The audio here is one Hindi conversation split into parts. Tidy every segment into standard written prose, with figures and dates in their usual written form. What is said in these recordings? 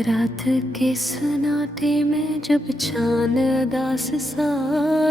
रात के सन्नाटे में जब चांद उदास सा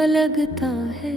लगता है,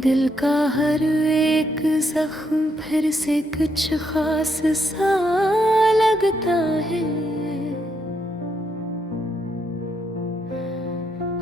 दिल का हर एक जख्म फिर से कुछ खास सा लगता है।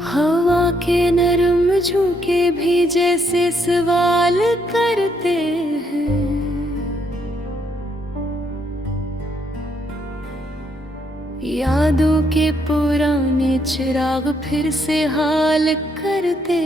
हवा के नरम झोंके भी जैसे सवाल करते हैं, यादों के पुराने चिराग फिर से हाल करते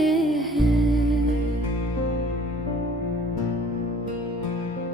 हैं।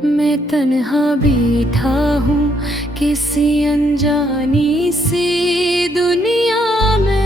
मैं तन्हा बैठा हूँ किसी अनजानी सी दुनिया में,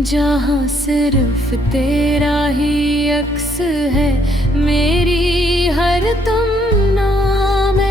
जहाँ सिर्फ तेरा ही अक्स है मेरी हर तमन्ना में।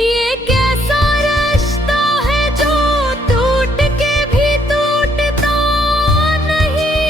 ये कैसा रिश्ता है जो टूट के भी टूटता नहीं,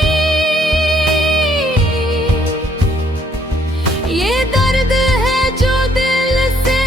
ये दर्द है जो दिल से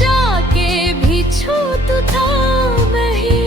जाके भी छूटता नहीं।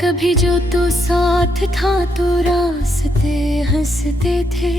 कभी जो तू साथ था तो रास्ते हंसते थे,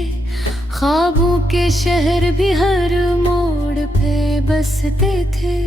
ख्वाबों के शहर भी हर मोड़ पे बसते थे।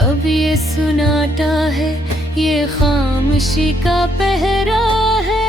अब ये सुनाटा है, ये खामोशी का पहरा है।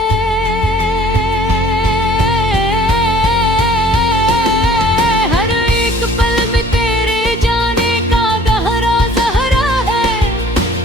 हर एक पल में तेरे जाने का गहरा सहरा है,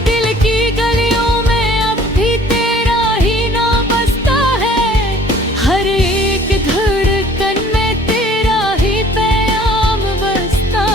दिल की गलियों में अब भी तेरा ही नाम बसता है। हर एक धड़कन में तेरा ही पैगाम बसता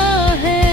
है।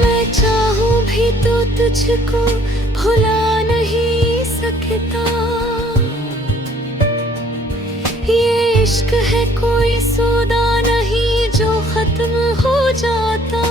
मैं चाहूं भी तो तुझको भुला नहीं सकता, ये इश्क है कोई सौदा नहीं जो खत्म हो जाता।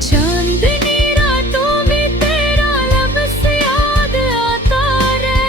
चांदनी रातों में तेरा लफ्ज़ याद आता रे,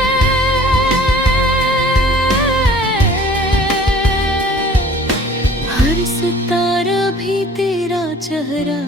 हर सितारा भी तेरा चेहरा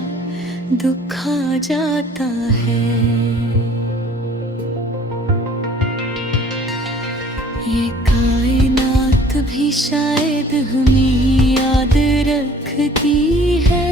दुखा जाता है। ये कायनात भी शायद हमें याद रखती है,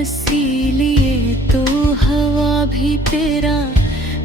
इसीलिए तो हवा भी तेरा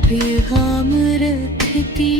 पैगाम रखती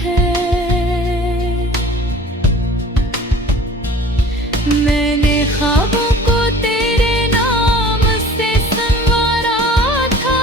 है। मैंने ख्वाबों को तेरे नाम से संवारा था,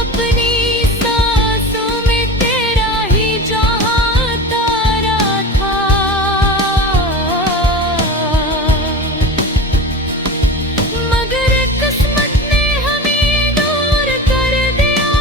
अपनी सांसों में तेरा ही जहां तारा था। मगर किस्मत ने हमें दूर कर दिया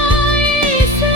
इसे,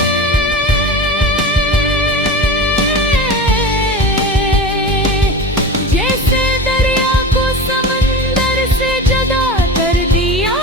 जैसे दरिया को समंदर से जुदा कर दिया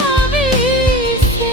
से।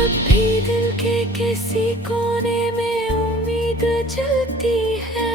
अब भी दिल के किसी कोने में उम्मीद जलती है,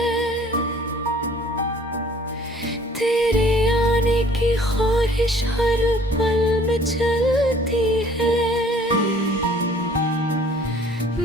तेरे आने की ख्वाहिश हर पल में चलती है।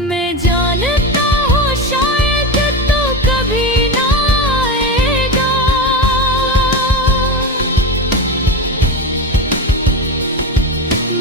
मैं जानता हूँ शायद तो कभी ना आएगा,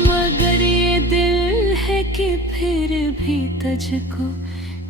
मगर ये दिल है कि फिर भी तुझको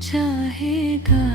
चाहेगा।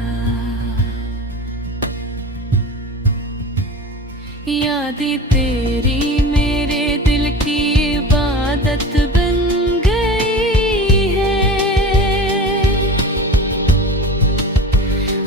यादें तेरी मेरे दिल की इबादत बन गई है।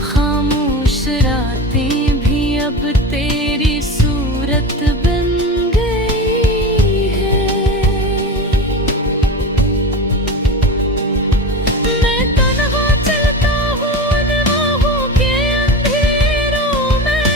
खामोश रातें भी अब तेरी सूरत बन गई है। मैं तन्हा चलता हूँ अनवाहों के अंधेरों में,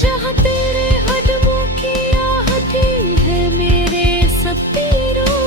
जहाँ तेरे कदमों की आहटी है मेरे सपनों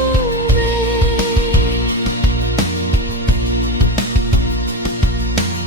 में।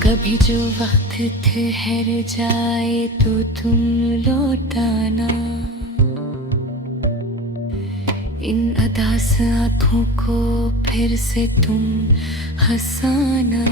कभी जो वक्त ठहर जाए तो तुम लौटाना, इन अदास आँखों को फिर से तुम हंसाना।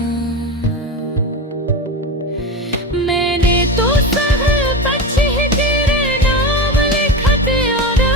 मैंने तो सहपच ही तेरे नाम लिखा दिया है।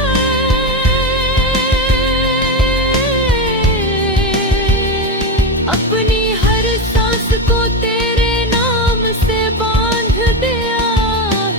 अपनी हर सांस को तेरे नाम से बांध दिया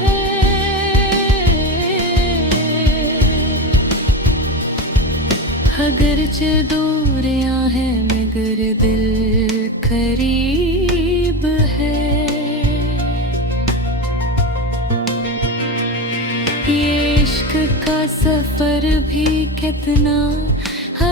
है। अगरचे दूरियां हैं मगर दिल करीब है। ये इश्क का सफर भी कितना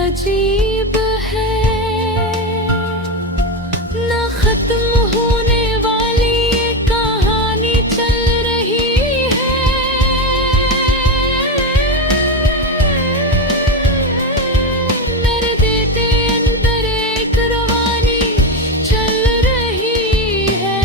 अजीब है। ना खत्म होने वाली ये कहानी चल रही है। मेरे दिल के अंदर एक रवानी चल रही है।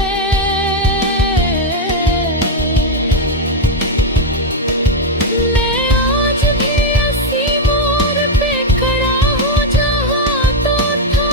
मैं आज भी इसी मोड़ पे खड़ा हूँ जहाँ तो था।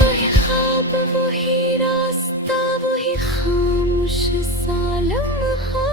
वही ख्वाब, वही रास्ता, वही खामोश सा लम्हा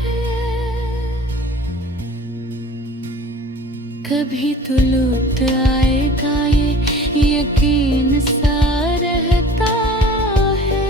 है। कभी तो लौट आएगा ये यकीन सा रहता है।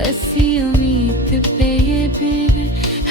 ऐसी उम्मीद पे ये दिल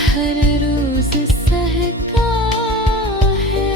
हर रोज सहता है।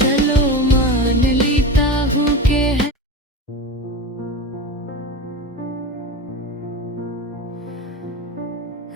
चलो मान लेता हूँ कि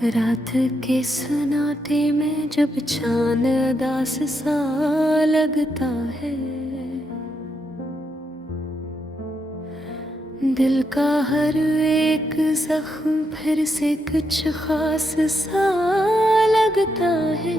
रात के सन्नाटे में जब चांद उदास सा लगता है। दिल का हर एक जख्म फिर से कुछ खास सा लगता है।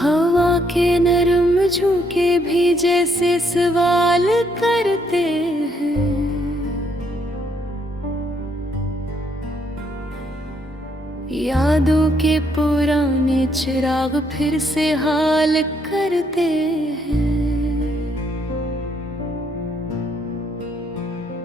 हवा के नरम झोंके भी जैसे सवाल करते हैं। यादों के पुराने चिराग फिर से हाल करते हैं।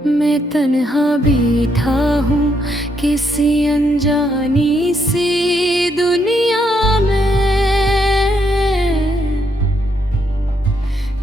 मैं तन्हा बैठा हूँ किसी अनजानी सी दुनिया में,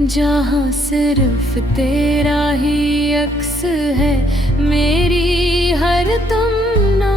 जहाँ सिर्फ तेरा ही अक्स है मेरी हर तमन्ना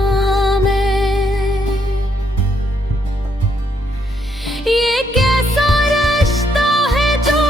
में। ये कैसा रिश्ता है जो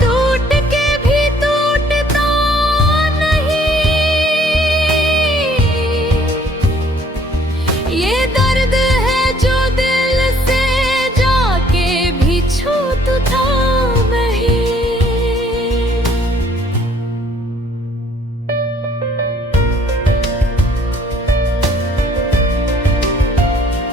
टूट के भी टूटता नहीं। ये दर्द है जो दिल से जाके भी छूटता नहीं।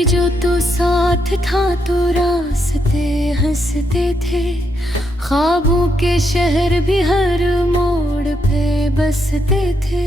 कभी जो तो साथ था तो रास्ते हंसते थे, ख्वाबों के शहर भी हर मोड़ पे बसते थे।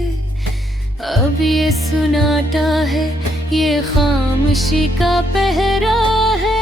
अब ये सुनाटा है, ये खामोशी का पहरा है।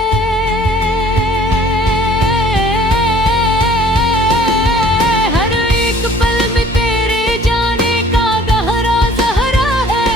हर एक पल में तेरे जाने का गहरा सहारा है।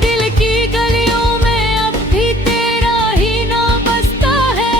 दिल की गलियों में अब भी तेरा ही नाम बसता है।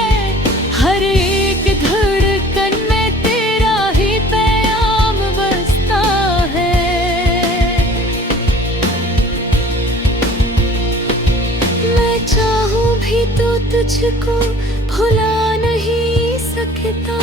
हर एक धड़कन में तेरा ही पैगाम बसता है। मैं चाहूं भी तो तुझको भुला नहीं सकता।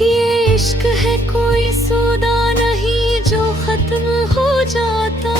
ये इश्क है कोई सौदा नहीं जो खत्म हो जाता।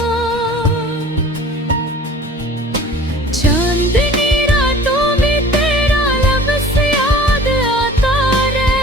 चांदनी रातों में तेरा लफ्ज़ याद आता रे।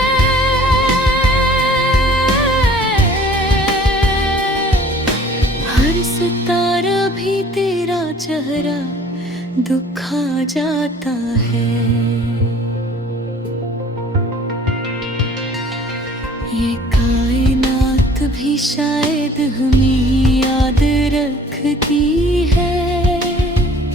हर सितारा भी तेरा चेहरा दुखा जाता है। ये कायनात भी शायद हमें याद रखती है।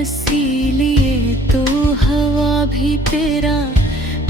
इसीलिए तो हवा भी तेरा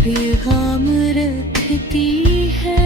पैगाम रखती है।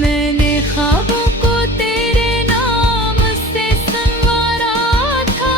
मैंने ख्वाबों को तेरे नाम से संवारा था।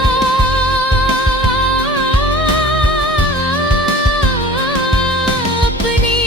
अपनी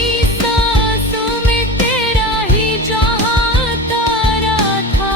सांसों में तेरा ही जहां तारा था।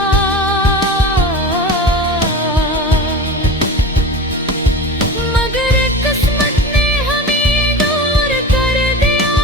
मगर किस्मत ने हमें दूर कर दिया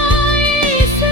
इसे।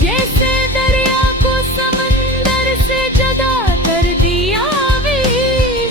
जैसे दरिया को समंदर से जुदा कर दिया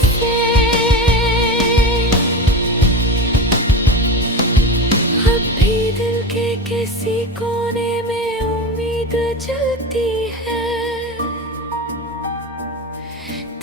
से। अब भी दिल के किसी कोने में उम्मीद जलती है।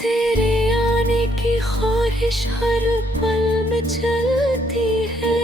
तेरे आने की ख्वाहिश हर पल में चलती है।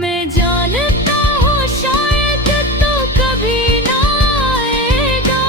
मैं जानता हूँ शायद तो कभी ना आएगा।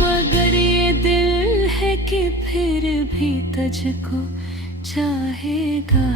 मगर ये दिल है कि फिर भी तुझको चाहेगा।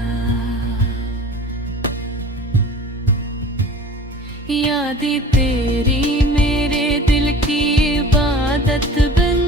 यादें तेरी मेरे दिल की इबादत बन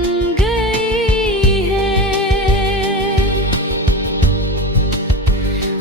गई है।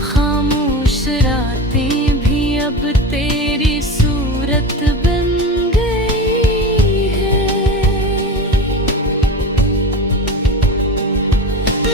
खामोश रातें भी अब तेरी सूरत बन गई है।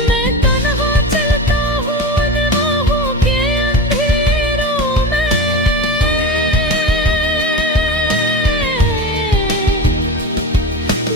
मैं तन्हा चलता हूँ अनवाहों के अंधेरों में।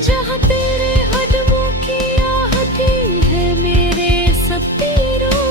जहाँ तेरे कदमों की आहटी है मेरे सपनों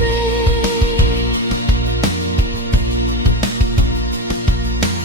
में।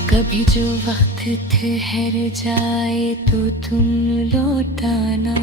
कभी जो वक्त ठहर जाए तो तुम लौटाना।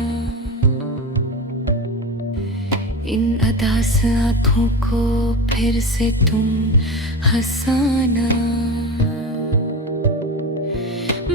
इन अदास आँखों को फिर से तुम हंसाना।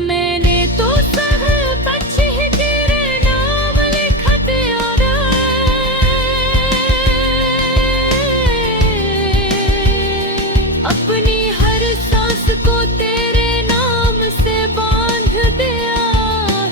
मैंने तो सब बच ही तेरे नाम लिखा दिया अपनी हर सांस को तेरे नाम से बांध दिया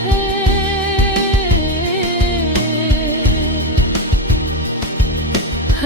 है।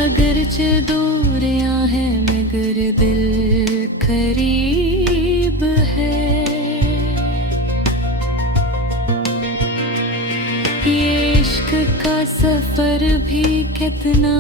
अगरचे दूरियां हैं मगर दिल करीब है। ये इश्क का सफर भी कितना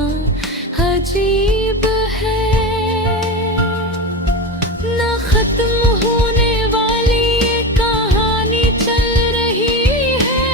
अजीब है। ना खत्म होने वाली ये कहानी चल रही है।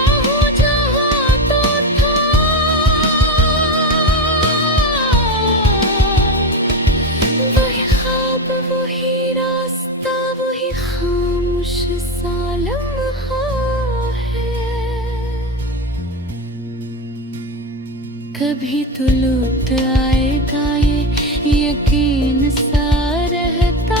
कभी तो लुट आएगा ये यकीन सा रहता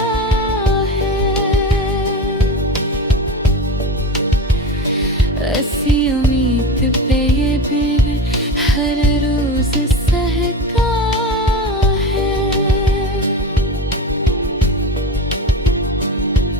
है। ऐसी उम्मीद पे ये दिल हर रोज सहता है।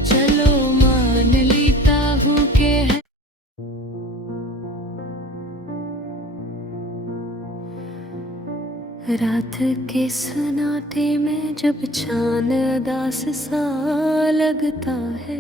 चलो मान लेता हूँ कि रात के सन्नाटे में जब चांद उदास सा लगता है,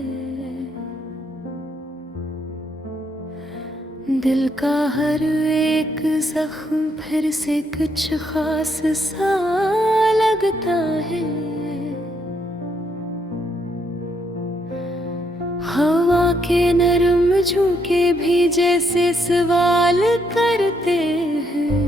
दिल का हर एक जख्म फिर से कुछ खास सा लगता है। हवा के नरम झोंके भी जैसे सवाल करते हैं।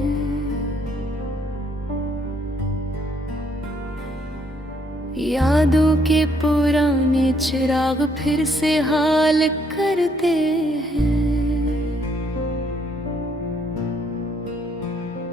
यादों के पुराने चिराग फिर से हाल करते हैं।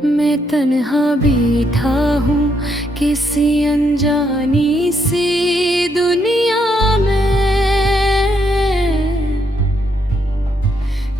मैं तन्हा बैठा हूँ किसी अनजानी सी दुनिया में,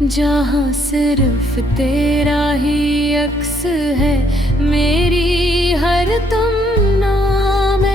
जहाँ सिर्फ तेरा ही अक्स है मेरी हर तमन्ना में।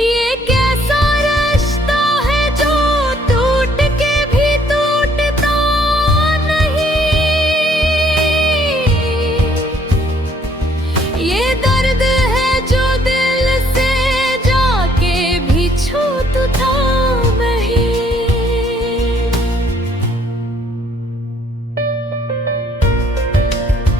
ये कैसा रिश्ता है जो टूट के भी टूटता नहीं। ये दर्द है जो दिल से जाके भी छूटता नहीं।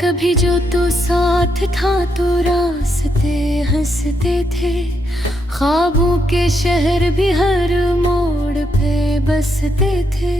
कभी जो तो साथ था तो रास्ते हंसते थे, ख्वाबों के शहर भी हर मोड़ पे बसते थे।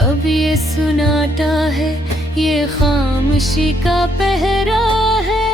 अब ये सुनाटा है, ये खामोशी का पहरा है।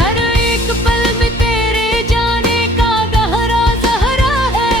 हर एक पल में तेरे जाने का गहरा सहरा है।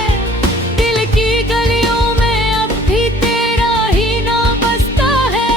दिल की गलियों में अब भी तेरा ही नाम बसता है।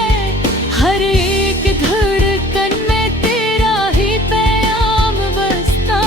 हर एक धड़कन में तेरा ही पैगाम बसता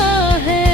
है।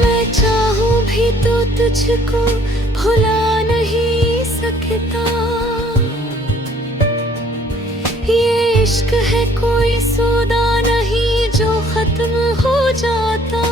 मैं चाहूं भी तो तुझको भुला नहीं सकता। ये इश्क है कोई सौदा नहीं जो खत्म हो जाता।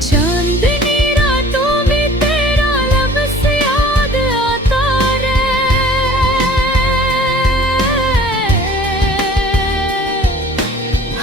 चांदनी रातों में तेरा लफ्ज़ याद आता रे।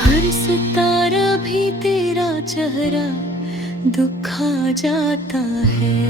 हर सितारा भी तेरा चेहरा दुखा जाता है।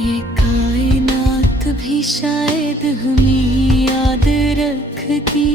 ये कायनात भी शायद हमें याद रखती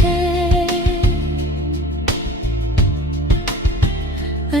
है।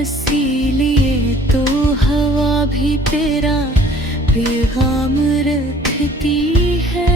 इसीलिए तो हवा भी तेरा पैगाम रखती है।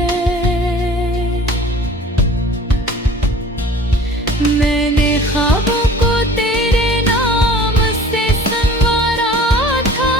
मैंने ख्वाबों को तेरे नाम से संवारा था।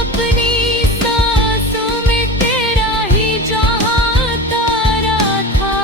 अपनी सांसों में तेरा ही जहां तारा था।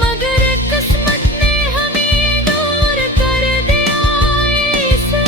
मगर किस्मत ने हमें दूर कर दिया इसे।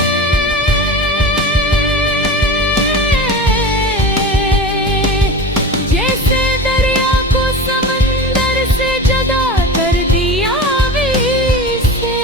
जैसे दरिया को समंदर से जुदा कर दिया इसे।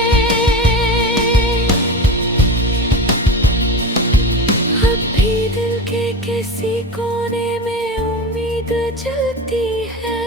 अब भी दिल के किसी कोने में उम्मीद जलती है।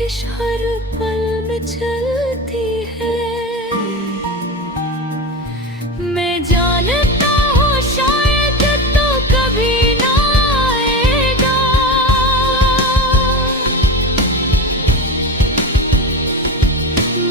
ख्वाहिश हर पल में चलती है। मैं जानता हूँ शायद तो कभी ना आएगा,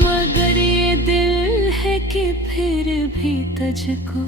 मगर ये दिल है कि फिर भी तुझको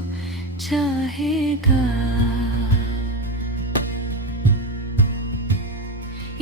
चाहेगा।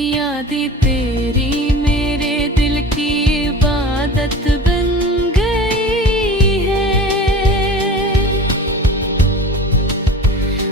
यादें तेरी मेरे दिल की इबादत बन गई है।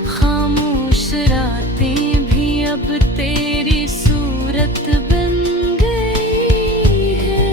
खामोश रातें भी अब तेरी सूरत बन गई है।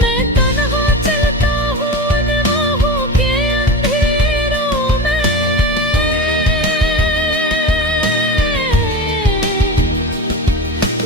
मैं तन्हा चलता हूँ अनवाहों के अंधेरों में,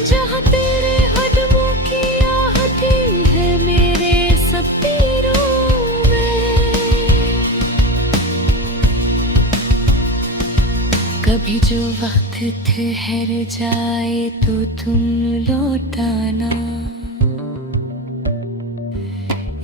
जहाँ तेरे कदमों की आहटी है मेरे सपनों में। कभी जो वक्त ठहर जाए तो तुम लौटाना,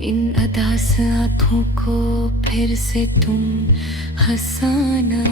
इन अदास आँखों को फिर से तुम हंसाना।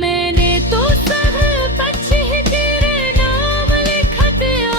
मैंने तो सब बच ही तेरे नाम लिखा दिया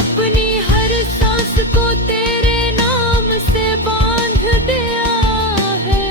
अपनी हर सांस को तेरे नाम से बांध दिया है।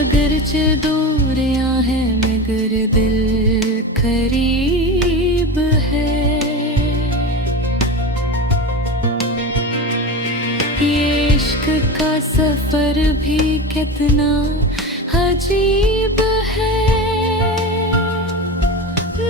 अगरचे दूरियां हैं मगर दिल करीब है। ये इश्क का सफर भी कितना अजीब है,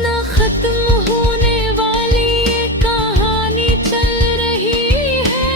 ना खत्म होने वाली ये कहानी चल रही है।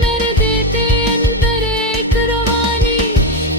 मेरे देते अंदर एक रवानी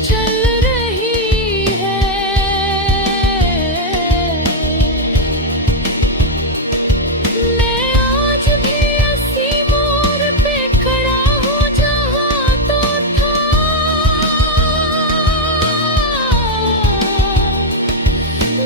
चल रही है। मैं आज भी इसी मोड़ पे खड़ा हूँ जहाँ तो था।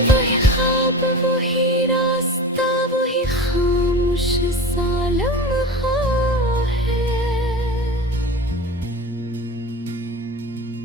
वही ख्वाब वही रास्ता वही खामोश सा लम्हा है।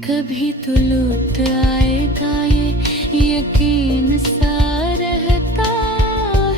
कभी तो लौट आएगा ये यकीन सा रहता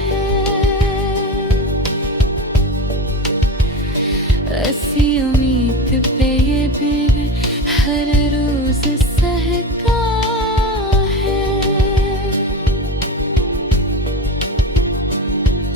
है। ऐसी उम्मीद पे ये दिल हर रोज सहता है।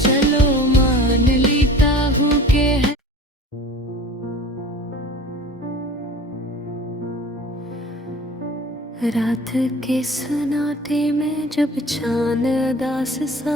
चलो मान लेता हूँ कि रात के सन्नाटे में जब चांद उदास सा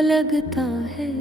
लगता है,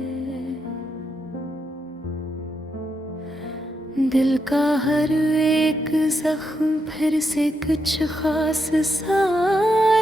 दिल का हर एक जख्म फिर से कुछ खास सा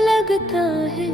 लगता है।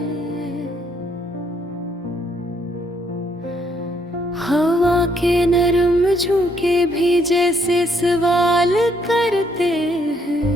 हवा के नरम झोंके भी जैसे सवाल करते हैं।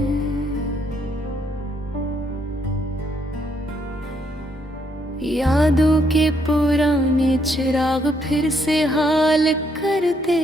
यादों के पुराने चिराग फिर से हाल करते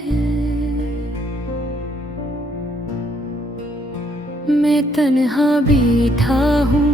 हैं। मैं तन्हा बैठा हूँ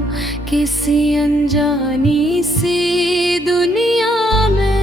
किसी अनजानी सी दुनिया में,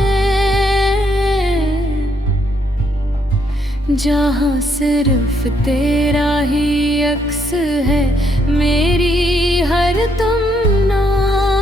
जहाँ सिर्फ तेरा ही अक्स है मेरी हर तमन्ना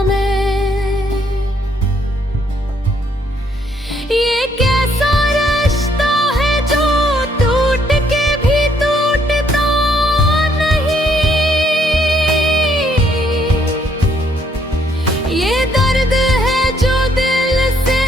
में। ये कैसा रिश्ता है जो टूट के भी टूटता नहीं। ये दर्द है जो दिल से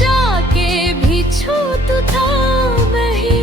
जाके भी छूटता नहीं।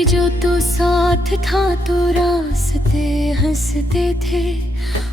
कभी जो तो साथ था तो रास्ते हंसते थे,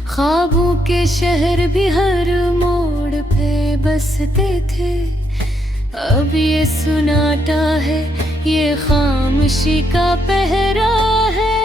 ख्वाबों के शहर भी हर मोड़ पे बसते थे। अब ये सुनाटा है, ये खामोशी का पहरा है।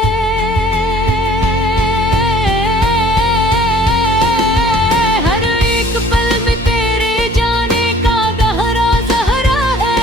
हर एक पल में तेरे जाने का गहरा सहरा है।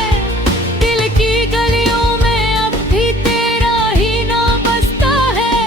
दिल की गलियों में अब भी तेरा ही नाम बसता है।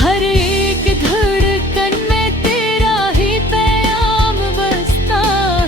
हर एक धड़कन में तेरा ही पैगाम बसता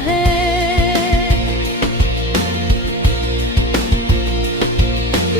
है।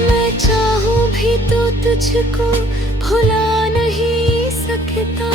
मैं चाहूं भी तो तुझको भुला नहीं सकता।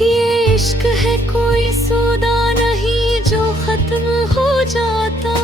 ये इश्क है कोई सौदा नहीं जो खत्म हो जाता।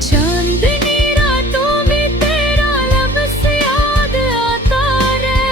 चांदनी रातों में तेरा लफ्ज़ याद आता रे।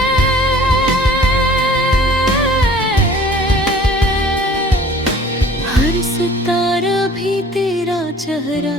हर सितारा भी तेरा चेहरा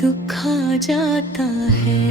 दुखा जाता है।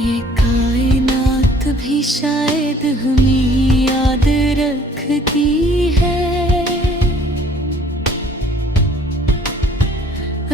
ये कायनात भी शायद हमें याद रखती है।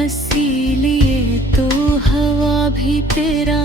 इसीलिए तो हवा भी तेरा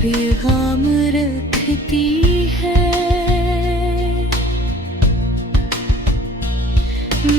पैगाम रखती है।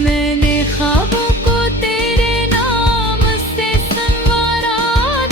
मैंने ख्वाबों को तेरे नाम से संवारा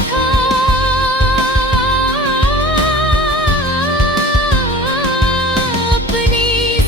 था। अपनी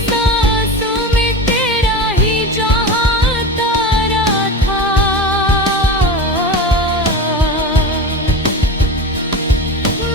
सांसों में तेरा ही जहां तारा था।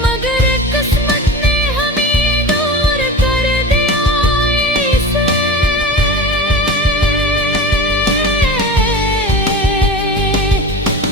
मगर किस्मत ने हमें दूर कर दिया इसे।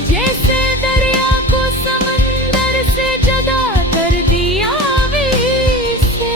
जैसे दरिया को समंदर से जुदा कर दिया से।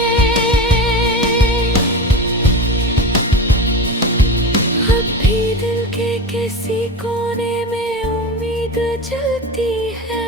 अब भी दिल के किसी कोने में उम्मीद जलती है।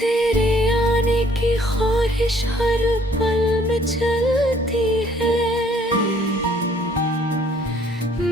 तेरे आने की ख्वाहिश हर पल में चलती है।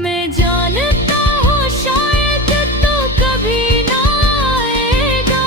मैं जानता हूँ शायद तो कभी ना आएगा।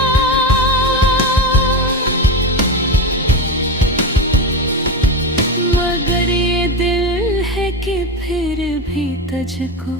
मगर ये दिल है कि फिर भी तुझको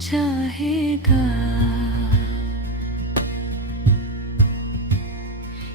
चाहेगा।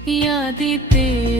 यादें तेरी